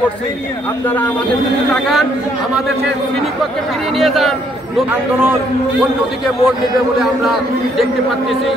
করছি আপনারা আমাদের দিকে তাকান, আমাদেরকে শ্রেণীকক্ষে ফিরিয়ে নিয়ে যান। লোক আন্দোলন অন্যদিকে মোড় নেবে বলে আমরা দেখতে পাচ্ছি।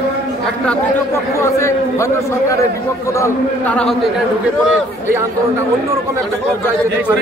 একটা তৃতীয় পক্ষ আছে, হয়তো সরকারের বিপক্ষ দল, তারা হয়তো এখানে ঢুকে পড়ে এই আন্দোলনটা অন্যরকম একটা পর্যায়ে যেতে পারে।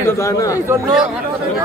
এই জন্য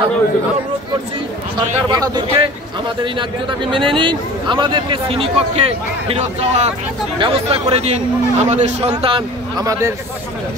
অনুরোধ করছি সরকার বাহাদুরকে আমাদের এই ন্যায্য দাবি মেনে নিন, আমাদেরকে শ্রেণীকক্ষে ফেরত যাওয়ার ব্যবস্থা করে দিন। আমাদের সন্তান, আমাদের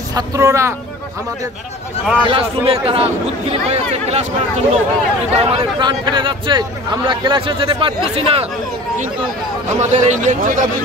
ছাত্ররা আমাদের ক্লাসরুমে তারা উদ্গ্রীব হয়েছে ক্লাস করার জন্য, কিন্তু আমাদের প্রাণ ফেটে যাচ্ছে, আমরা ক্লাসে যেতে পারতেছি না। কিন্তু আমাদের এই ন্যায্য দাবি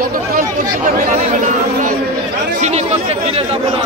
যতক্ষণ পর্যন্ত মেনে নেবে না, শ্রেণীকক্ষে ফিরে যাব না।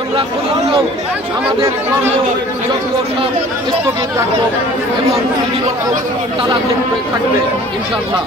আমরা কোনো আমাদের কর্মযজ্ঞ সব স্থগিত রাখবো এবং শ্রেণীকক্ষ তারা থাকবে ইনশাআল্লাহ।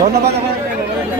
ধন্যবাদ।